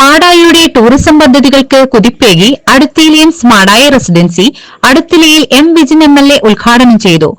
മാടായിയുടെ tourism പദ്ധതികൾക്ക് കുതിപ്പേകി അടുത്തിയിലെയിംസ് മാടായി റെസിഡൻസി അടുത്തിലയിൽ എം വിജിൻ MLA ഉദ്ഘാടനം ചെയ്തു.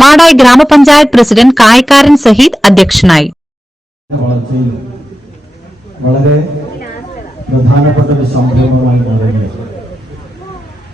മാടായി ഗ്രാമപഞ്ചായത്ത് പ്രസിഡന്റ് കായക്കാരൻ സഹീദ് അധ്യക്ഷനായി. വളരെ പ്രധാനപ്പെട്ട ഒരു സംരംഭമായി മാറുകയാണ്.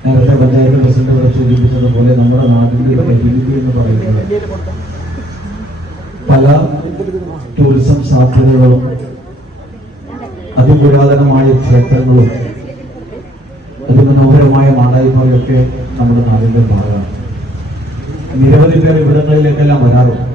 നേരത്തെ പഞ്ചായത്ത് പ്രസിഡന്റ് ഇവിടെ സൂചിപ്പിച്ചതുപോലെ നമ്മുടെ നാടിന്റെ അഭിവൃദ്ധി എന്ന് പറയുന്നത് പല ടൂറിസം സാധ്യതകളും അതിപുരാതനമായ ക്ഷേത്രങ്ങളും അതിമനോഹരമായ മാടായിമാരൊക്കെ നമ്മുടെ നാടിന്റെ ഭാഗമാണ്. നിരവധി പേർ ഇവിടങ്ങളിലേക്കെല്ലാം വരാറുണ്ട്.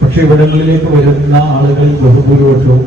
പക്ഷെ ഇവിടങ്ങളിലേക്ക് വരുന്ന ആളുകളിൽ ബഹുഭൂരിപക്ഷവും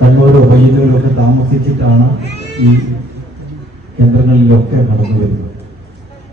കണ്ണൂരോ വൈദ്യുതിയിലോ ഒക്കെ താമസിച്ചിട്ടാണ് ഈ കേന്ദ്രങ്ങളിലൊക്കെ കടന്നു വരുന്നത്.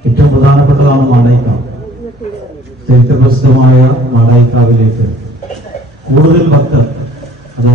ഏറ്റവും പ്രധാനപ്പെട്ടതാണ് മാടായിക്കാവ്. ചരിത്രപ്രസിദ്ധമായ മാടായിക്കാവിലേക്ക് കൂടുതൽ ഭക്തർ അത്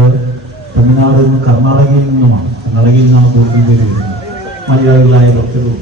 തമിഴ്നാട് നിന്നും കർണാടകയിൽ നിന്നുമാണ്. കർണാടകയിൽ നിന്നാണ് കൂടുതൽ പേര് വരുന്നത്, മലയാളികളായ ഭക്തരും.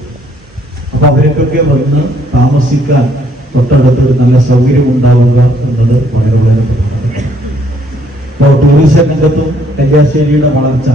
അപ്പൊ അവർക്കൊക്കെ വന്ന് താമസിക്കാൻ തൊട്ടടുത്തൊരു നല്ല സൗകര്യം ഉണ്ടാവുക എന്നത് വളരെ വളരെ പ്രധാനപ്പെട്ട. ഇപ്പോൾ ടൂറിസം രംഗത്തും കല്യാശ്ശേരിയുടെ വളർച്ച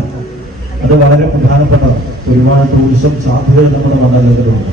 അത് വളരെ പ്രധാനപ്പെട്ടതാണ്. ഒരുപാട് ടൂറിസം സാധ്യതകൾ നമ്മുടെ മണ്ഡലത്തിലുണ്ട്.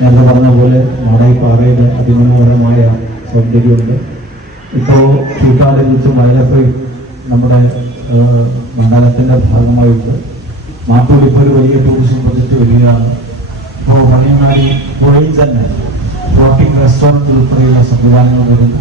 നേരത്തെ പറഞ്ഞ പോലെ മാടായിപ്പാറയുടെ അതിമനോഹരമായ സൗന്ദര്യമുണ്ട്. ഇപ്പോൾ ചൂട്ടാടിൽ വെച്ച് വയലപ്പുഴ നമ്മുടെ മണ്ഡലത്തിന്റെ ഭാഗമായിട്ട് മാട്ടൂർ ഇപ്പോൾ ഒരു വലിയ ടൂറിസം പ്രൊജക്ട് വരികയാണ്. ഇപ്പോൾ മണിയങ്ങാടി പുഴയിൽ തന്നെ ഫ്ലോട്ടിംഗ് റെസ്റ്റോറൻറ്റ് ഉൾപ്പെടെയുള്ള സംവിധാനങ്ങൾ വരുന്നു.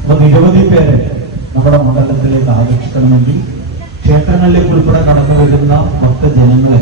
അപ്പോൾ നിരവധി പേരെ നമ്മുടെ മണ്ഡലത്തിലേക്ക് ആകർഷിക്കണമെങ്കിൽ ക്ഷേത്രങ്ങളിലേക്ക് ഉൾപ്പെടെ കടന്നു വരുന്ന ഭക്തജനങ്ങളെ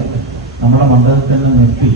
നമ്മുടെ മണ്ഡലത്തിൽ നിന്ന് നിർത്തി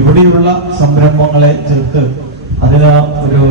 ഇവിടെയുള്ള സംരംഭങ്ങളെ ചേർത്ത് അതിന് ഒരു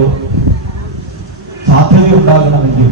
സാധ്യത ഉണ്ടാകണമെങ്കിൽ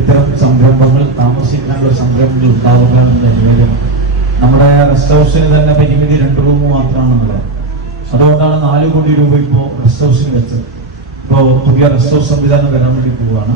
ഇത്തരം സംരംഭങ്ങൾ താമസിക്കാനുള്ള സംരംഭങ്ങൾ ഉണ്ടാവുക എന്ന നിവേദനം. നമ്മുടെ റെസ്റ്റ് ഹൗസിന് തന്നെ പരിമിതി 2 റൂം മാത്രമാണെന്നുള്ളത്. അതുകൊണ്ടാണ് 4 കോടി രൂപ ഇപ്പോൾ റെസ്റ്റ് ഹൗസിന് വെച്ചത്. ഇപ്പോൾ പുതിയ റെസ്റ്റ് ഹൗസ് സംവിധാനം വരാൻ വേണ്ടി പോവുകയാണ്.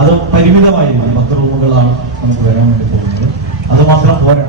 അത് പരിമിതമായിരുന്നു, 10 റൂമുകളാണ് നമുക്ക് വരാൻ വേണ്ടി പോകുന്നത്. അത് മാത്രം പോരാ,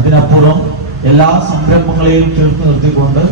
അതിനപ്പുറം എല്ലാ സംരംഭങ്ങളെയും ചേർത്ത് നിർത്തിക്കൊണ്ട്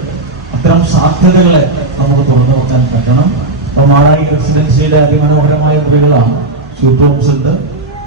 അത്തരം സാധ്യതകളെ നമുക്ക് തുറന്നു വെക്കാൻ പറ്റണം. അപ്പോൾ മാടായി റെസിഡൻസിയുടെ അതിമനോഹരമായ മുറികളാണ്. സ്യൂട്ട് റൂംസ് ഉണ്ട്,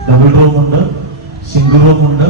ഡബിൾ റൂമുണ്ട്, സിംഗിൾ റൂമുണ്ട്.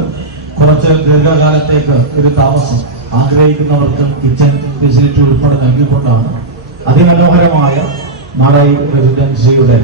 കുറച്ച് ദീർഘകാലത്തേക്ക് ഒരു താമസം ആഗ്രഹിക്കുന്നവർക്ക് കിച്ചൺ ഫെസിലിറ്റി ഉൾപ്പെടെ നൽകിക്കൊണ്ടാണ് അതിമനോഹരമായ മാടായി റെസിഡൻസിയുടെ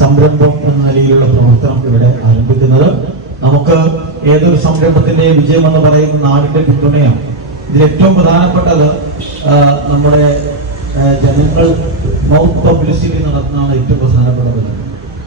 സംരംഭം എന്ന നിലയിലുള്ള പ്രവർത്തനം ഇവിടെ ആരംഭിക്കുന്നത്. നമുക്ക് ഏതൊരു സംരംഭത്തിന്റെ വിജയം എന്ന് പറയുന്ന നാടിന്റെ പിന്തുണയാണ്. ഇതിൽ ഏറ്റവും പ്രധാനപ്പെട്ടത് നമ്മുടെ ജനങ്ങൾ മൗത്ത് പബ്ലിസിറ്റി നടത്തുന്നതാണ് ഏറ്റവും പ്രധാനപ്പെട്ടത്.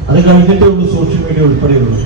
അത് കഴിഞ്ഞിട്ടേ ഉള്ളൂ സോഷ്യൽ മീഡിയ ഉൾപ്പെടെയുള്ളൂ.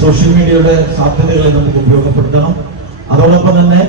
സോഷ്യൽ മീഡിയയുടെ സാധ്യതകളെ നമുക്ക് ഉപയോഗപ്പെടുത്തണം. അതോടൊപ്പം തന്നെ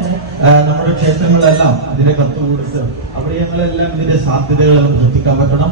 നമ്മുടെ ക്ഷേത്രങ്ങളെല്ലാം ഇതിനെ കത്തുകൊടുത്ത് അവിടെയെല്ലാം ഇതിന്റെ സാധ്യതകളെ നമുക്ക് എത്തിക്കാൻ പറ്റണം.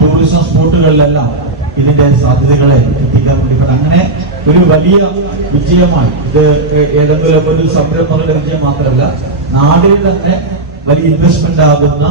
ടൂറിസം സ്പോട്ടുകളിലെല്ലാം ഇതിന്റെ സാധ്യതകളെ എത്തിക്കാൻ വേണ്ടി പറ്റും. അങ്ങനെ ഒരു വലിയ വിജയമായി ഇത് ഏതെങ്കിലും ഒരു സംരംഭങ്ങളുടെ വിജയം മാത്രമല്ല, നാടിൽ തന്നെ വലിയ ഇൻവെസ്റ്റ്മെന്റ് ആകുന്ന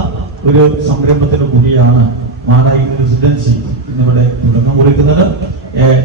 ഒരു സംരംഭത്തിന് കൂടിയാണ് മാടായി റെസിഡൻസി ഇന്നിവിടെ തുടക്കം കുറിക്കുന്നത്.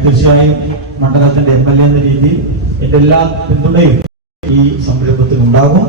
തീർച്ചയായും മണ്ഡലത്തിന്റെ MLA എന്ന രീതിയിൽ എന്റെ എല്ലാ പിന്തുണയും ഈ സംരംഭത്തിന് ഉണ്ടാകും.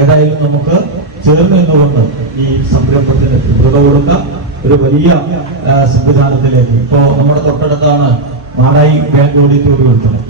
ഏതായാലും നമുക്ക് ചേർന്ന് നിന്നുകൊണ്ട് ഈ സംരംഭത്തിന് പിന്തുണ കൊടുക്കാം. ഒരു വലിയ സംവിധാനത്തിലേക്ക് ഇപ്പോ നമ്മുടെ തൊട്ടടുത്താണ് മാടായി ബാങ്ക് ഓഡിറ്റോറിയം ഉൾപ്പെടെ.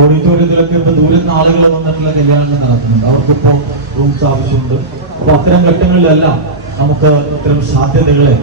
ഓഡിറ്റോറിയത്തിലൊക്കെ ഇപ്പൊ ദൂരത്ത് ആളുകൾ വന്നിട്ടുള്ള കല്യാണങ്ങൾ നടക്കുന്നുണ്ട്. അവർക്കിപ്പോ റൂംസ് ആവശ്യമുണ്ട്. അപ്പൊ അത്തരം ഘട്ടങ്ങളിലെല്ലാം നമുക്ക് ഇത്തരം സാധ്യതകളെ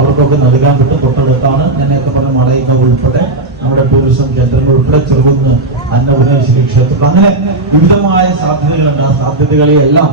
അവർക്കൊക്കെ നൽകാൻ പറ്റും. തൊട്ടടുത്താണ് ഞാൻ നേരത്തെ പറഞ്ഞ മാടായിക്കാവ് ഉൾപ്പെടെ നമ്മുടെ ടൂറിസം കേന്ദ്രങ്ങൾ ഉൾപ്പെടെ ചെറുകുന്ന് അന്നപൂർണേശ്വരി ക്ഷേത്രം, അങ്ങനെ വിവിധമായ സാധ്യതകളുണ്ട്. ആ സാധ്യതകളെയെല്ലാം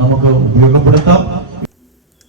നമുക്ക് ഉപയോഗപ്പെടുത്താം.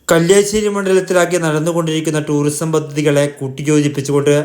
കല്യാശ്ശേരി മണ്ഡലത്തിലാക്കി നടന്നുകൊണ്ടിരിക്കുന്ന ടൂറിസം പദ്ധതികളെ കൂട്ടിയോജിപ്പിച്ചുകൊണ്ട്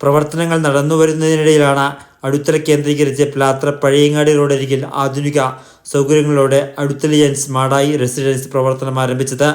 പ്രവർത്തനങ്ങൾ നടന്നുവരുന്നതിനിടയിലാണ് അടുത്തല കേന്ദ്രീകരിച്ച് പ്ലാത്ര പഴയങ്ങാടി റോഡരികിൽ ആധുനിക സൗകര്യങ്ങളോടെ അടുത്തലിയൻസ് മാടായി റെസിഡൻസ് പ്രവർത്തനം ആരംഭിച്ചത്.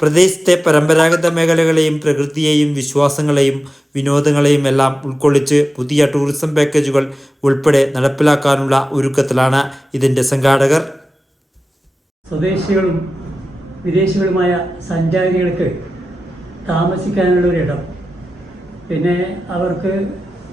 പ്രദേശത്തെ പരമ്പരാഗത മേഖലകളെയും പ്രകൃതിയെയും വിശ്വാസങ്ങളെയും വിനോദങ്ങളെയും എല്ലാം ഉൾക്കൊള്ളിച്ച് പുതിയ ടൂറിസം പാക്കേജുകൾ ഉൾപ്പെടെ നടപ്പിലാക്കാനുള്ള ഒരുക്കത്തിലാണ് ഇതിൻ്റെ സംഘാടകർ. സ്വദേശികളും വിദേശികളുമായ സഞ്ചാരികൾക്ക് താമസിക്കാനുള്ള ഒരിടം, പിന്നെ അവർക്ക്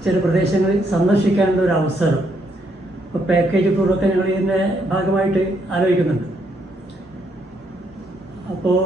ചില പ്രദേശങ്ങളിൽ സന്ദർശിക്കാനുള്ള ഒരു അവസരം, ഇപ്പോൾ പാക്കേജ് ടൂറൊക്കെ ഞങ്ങൾ ഇതിൻ്റെ ഭാഗമായിട്ട് ആലോചിക്കുന്നുണ്ട്. അപ്പോൾ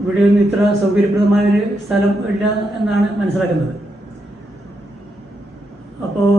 ഇവിടെയൊന്നും ഇത്ര സൗകര്യപ്രദമായൊരു സ്ഥലം ഇല്ല എന്നാണ് മനസ്സിലാക്കുന്നത്. അപ്പോൾ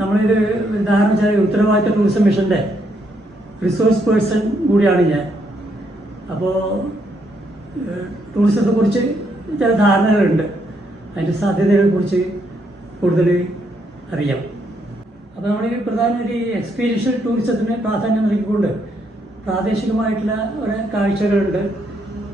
നമ്മളിത് ഉദാഹരണം വെച്ചാൽ ഉത്തരവാദിത്ത ടൂറിസം മിഷൻ്റെ റിസോഴ്സ് പേഴ്സൺ കൂടിയാണ് ഞാൻ. അപ്പോൾ ടൂറിസത്തെക്കുറിച്ച് ചില ധാരണകളുണ്ട്, അതിൻ്റെ സാധ്യതകളെക്കുറിച്ച് കൂടുതൽ അറിയാം. അപ്പോൾ നമ്മൾ ഈ പ്രധാനമായിട്ട് ഈ എക്സ്പീരിയൻഷ്യൽ ടൂറിസത്തിന് പ്രാധാന്യം നൽകിക്കൊണ്ട് പ്രാദേശികമായിട്ടുള്ള കുറേ കാഴ്ചകളുണ്ട്.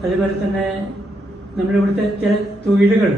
അതുപോലെ തന്നെ നമ്മളിവിടുത്തെ ചില തൊഴിലുകൾ,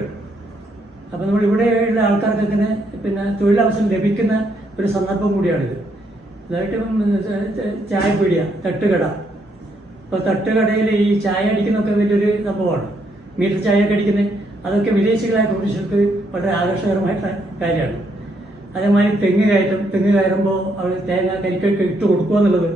അപ്പോൾ നമ്മളിവിടെയുള്ള ആൾക്കാർക്കൊക്കെ പിന്നെ തൊഴിലവസരം ലഭിക്കുന്ന ഒരു സന്ദർഭം കൂടിയാണിത്. അതായിട്ടും ചായപ്പീടിയ, തട്ടുകട. ഇപ്പോൾ തട്ടുകടയിൽ ഈ ചായ അടിക്കുന്നതൊക്കെ വലിയൊരു സംഭവമാണ്. മീറ്റർ ചായയൊക്കെ അടിക്കുന്നത് അതൊക്കെ വിദേശികളായ ടൂറിസ്റ്റുകൾക്ക് വളരെ ആകർഷകരമായിട്ടുള്ള കാര്യമാണ്. അതേമാതിരി തെങ്ങ് കയറുമ്പോൾ അവർ തേങ്ങ കരിക്കൊക്കെ ഇട്ട് കൊടുക്കുക എന്നുള്ളത്,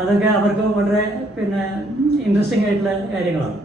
അതൊക്കെ അവർക്ക് വളരെ പിന്നെ ഇൻട്രസ്റ്റിംഗ് ആയിട്ടുള്ള കാര്യങ്ങളാണ്.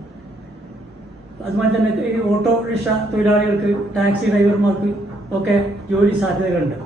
അതുമാതിരി തന്നെ ഈ ഓട്ടോറിക്ഷ തൊഴിലാളികൾക്ക്, ടാക്സി ഡ്രൈവർമാർക്ക് ഒക്കെ ജോലി സാധ്യതകളുണ്ട്.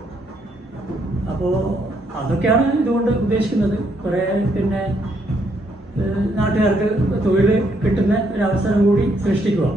അപ്പോൾ അതൊക്കെയാണ് ഇതുകൊണ്ട് ഉദ്ദേശിക്കുന്നത്. കുറേ പിന്നെ നാട്ടുകാർക്ക് തൊഴിൽ കിട്ടുന്ന ഒരവസരം കൂടി സൃഷ്ടിക്കുക,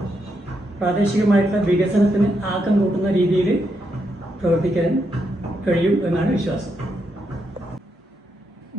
പ്രാദേശികമായിട്ടുള്ള വികസനത്തിന് ആക്കം കൂട്ടുന്ന രീതിയിൽ പ്രവർത്തിക്കാൻ കഴിയും എന്നാണ് വിശ്വാസം.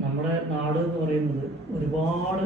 നമ്മുടെ നാട് എന്ന് പറയുന്നത് ഒരുപാട്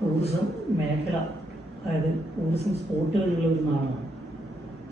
ടൂറിസം മേഖല, അതായത് ടൂറിസം സ്പോട്ടുകളുള്ള ഒരു നാടാണ്.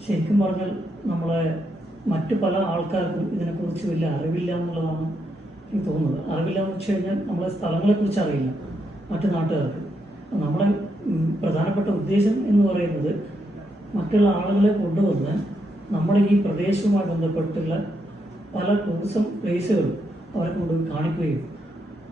ശരിക്കും പറഞ്ഞാൽ നമ്മളെ മറ്റു പല ആൾക്കാർക്കും ഇതിനെക്കുറിച്ച് വലിയ അറിവില്ല എന്നുള്ളതാണ് എനിക്ക് തോന്നുന്നത്. അറിവില്ല എന്ന് വെച്ച് കഴിഞ്ഞാൽ നമ്മളെ സ്ഥലങ്ങളെക്കുറിച്ച് അറിയില്ല മറ്റു നാട്ടുകാർക്ക്. നമ്മുടെ പ്രധാനപ്പെട്ട ഉദ്ദേശം എന്ന് പറയുന്നത് മറ്റുള്ള ആളുകളെ കൊണ്ടുവന്ന് നമ്മുടെ ഈ പ്രദേശവുമായി ബന്ധപ്പെട്ടുള്ള പല ടൂറിസം പ്ലേസുകളും അവരെ കൊണ്ടുപോയി കാണിക്കുകയും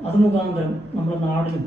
അത് മുഖാന്തരം നമ്മുടെ നാടിനും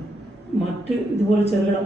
മറ്റ് ഇതുപോലെ ചെറുകിട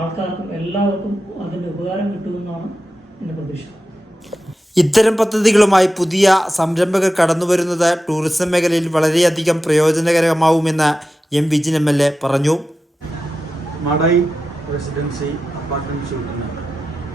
ആൾക്കാർക്കും എല്ലാവർക്കും അതിൻ്റെ ഉപകാരം കിട്ടുമെന്നാണ് എൻ്റെ പ്രതീക്ഷ. ഇത്തരം പദ്ധതികളുമായി പുതിയ സംരംഭകർ കടന്നുവരുന്നത് ടൂറിസം മേഖലയിൽ വളരെയധികം പ്രയോജനകരമാവുമെന്ന് എം വിജിൻ MLA പറഞ്ഞു. മാടായി റെസിഡൻസി അപ്പാർട്ട്മെൻറ്റ് ഷൂട്ടിന്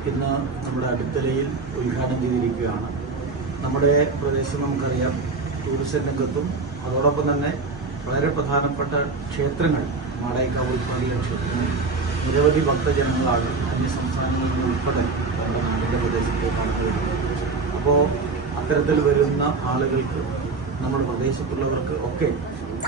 ഇന്ന് നമ്മുടെ അടുത്തലയിൽ ഉദ്ഘാടനം ചെയ്തിരിക്കുകയാണ്. നമ്മുടെ പ്രദേശം നമുക്കറിയാം, ടൂറിസം രംഗത്തും അതോടൊപ്പം തന്നെ വളരെ പ്രധാനപ്പെട്ട ക്ഷേത്രങ്ങൾ, മാടായിക്കാവ് ക്ഷേത്രങ്ങൾ നിരവധി ഭക്തജനങ്ങളാണ് അന്യ സംസ്ഥാനങ്ങളിൽ നിന്ന് ഉൾപ്പെടെ നമ്മുടെ നാടിൻ്റെ പ്രദേശത്ത് കാണുന്നത്. അപ്പോൾ അത്തരത്തിൽ വരുന്ന ആളുകൾക്ക്, നമ്മുടെ പ്രദേശത്തുള്ളവർക്ക് ഒക്കെ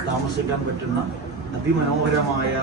താമസിക്കാൻ പറ്റുന്ന അതിമനോഹരമായ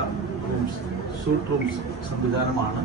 റൂംസ്, സൂട്ട് റൂംസ് സംവിധാനമാണ്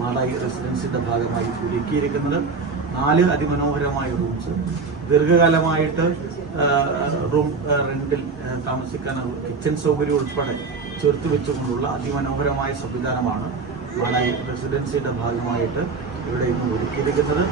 മാടായി റെസിഡൻസിൻ്റെ ഭാഗമായി ഒരുക്കിയിരിക്കുന്നത്. 4 അതിമനോഹരമായ റൂംസ്, ദീർഘകാലമായിട്ട് റൂം റെന്റിൽ താമസിക്കാൻ കിച്ചൺ സൗകര്യം ഉൾപ്പെടെ ചേർത്ത് വെച്ചുകൊണ്ടുള്ള അതിമനോഹരമായ സംവിധാനമാണ് മാടായി റെസിഡൻസിയുടെ ഭാഗമായിട്ട് ഇവിടെ ഇന്ന് ഒരുക്കിയിരിക്കുന്നത്.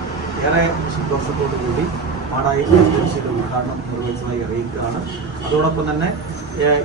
ഏറെ സന്തോഷത്തോടു കൂടി മാടായി റെസിഡൻസിയുടെ ഉദ്ഘാടനം നിർവഹിച്ചതായി അറിയിക്കുകയാണ്. അതോടൊപ്പം തന്നെ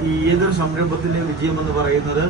ഈ ഏതൊരു സംരംഭത്തിൻ്റെ വിജയം എന്ന് പറയുന്നത്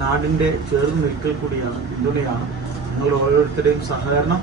നാടിൻ്റെ ചേർന്ന് നിൽക്കൽ കൂടിയാണ്, പിന്തുണയാണ്. നിങ്ങൾ ഓരോരുത്തരുടെയും സഹകരണം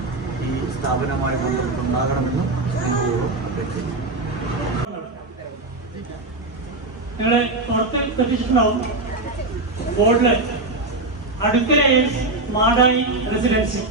ഈ സ്ഥാപനവുമായി ബന്ധപ്പെട്ടുണ്ടാകണമെന്നും നിങ്ങളോട് അപേക്ഷിക്കുന്നു. നിങ്ങൾ പുറത്ത് ശ്രദ്ധിച്ചിട്ടുണ്ടാവും ബോർഡിൽ അടുക്കല മാടായി റെസിഡൻസി.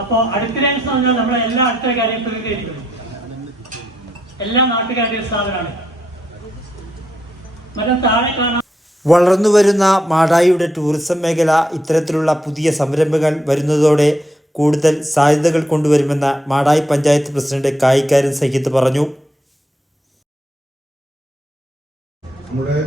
അപ്പോൾ അടുക്കല എന്ന് പറഞ്ഞാൽ നമ്മളെ എല്ലാ അടുക്കളക്കാരെയും പ്രതികരിക്കുന്നു, എല്ലാ നാട്ടുകാരുടെയും സ്ഥാപനമാണ്. മറ്റേ താഴെ കാണാൻ വളർന്നുവരുന്ന മാടായിയുടെ ടൂറിസം മേഖല ഇത്തരത്തിലുള്ള പുതിയ സംരംഭങ്ങൾ വരുന്നതോടെ കൂടുതൽ സാധ്യതകൾ കൊണ്ടുവരുമെന്ന് മാടായി പഞ്ചായത്ത് പ്രസിഡന്റ് കായിക്കാരൻ സഹിത്ത് പറഞ്ഞു. നമ്മുടെ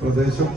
പ്രദേശം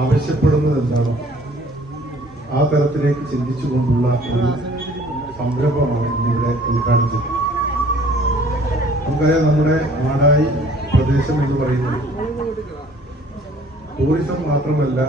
ആവശ്യപ്പെടുന്നത് എന്താണോ ആ തരത്തിലേക്ക് ചിന്തിച്ചുകൊണ്ടുള്ള ഒരു സംരംഭമാണ് ഇന്നിവിടെ ഉദ്ഘാടനം ചെയ്തത്. നമുക്കറിയാം, നമ്മുടെ മാടായി പ്രദേശം എന്ന് പറയുന്നത് ടൂറിസം മാത്രമല്ല,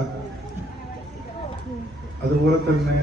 അതുപോലെ തന്നെ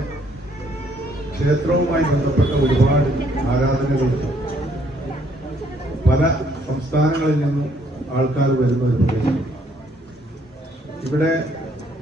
ക്ഷേത്രവുമായി ബന്ധപ്പെട്ട ഒരുപാട് ആരാധനകളുണ്ട്. പല സംസ്ഥാനങ്ങളിൽ നിന്നും ആൾക്കാർ വരുന്ന ഒരു പ്രദേശം. ഇവിടെ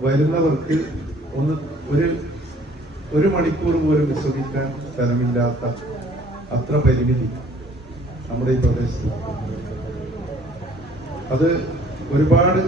വരുന്നവർക്ക് ഒരു മണിക്കൂർ പോലും വിശ്രമിക്കാൻ സ്ഥലമില്ലാത്ത അത്ര പരിമിതി നമ്മുടെ ഈ പ്രദേശത്ത്. അത് ഒരുപാട്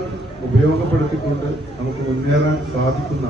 ഉപയോഗപ്പെടുത്തിക്കൊണ്ട് നമുക്ക് മുന്നേറാൻ സാധിക്കുന്ന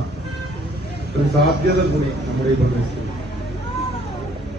ഒരു സാധ്യത കൂടി നമ്മുടെ ഈ പ്രദേശത്ത്.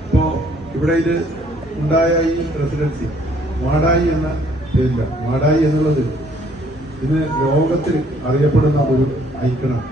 ഇപ്പോൾ ഇവിടെ ഇത് ഉണ്ടായ ഈ റെസിഡൻസി മാടായി എന്ന പേരില്ല. മാടായി എന്നുള്ളത് ഇന്ന് ലോകത്തിൽ അറിയപ്പെടുന്ന ഒരു ഐക്കണാണ്.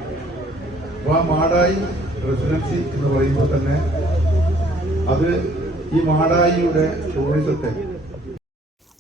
അപ്പോൾ ആ മാടായി റെസിഡൻസി എന്ന് പറയുമ്പോൾ തന്നെ അത് ഈ മാടായിയുടെ ടൂറിസത്തെ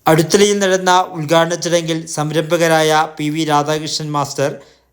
അടുത്തലയിൽ നടന്ന ഉദ്ഘാടന ചടങ്ങിൽ സംരംഭകരായ PV Radhakrishnan master,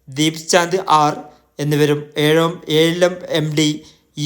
Deep Chand R എന്നിവരും ഏഴം MD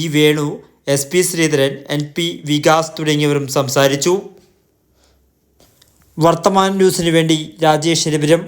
E Venu, SP Sreedharan, NP Vikas തുടങ്ങിയവരും സംസാരിച്ചു. വർത്തമാന ന്യൂസിനു വേണ്ടി രാജേഷ് രവിപുരം.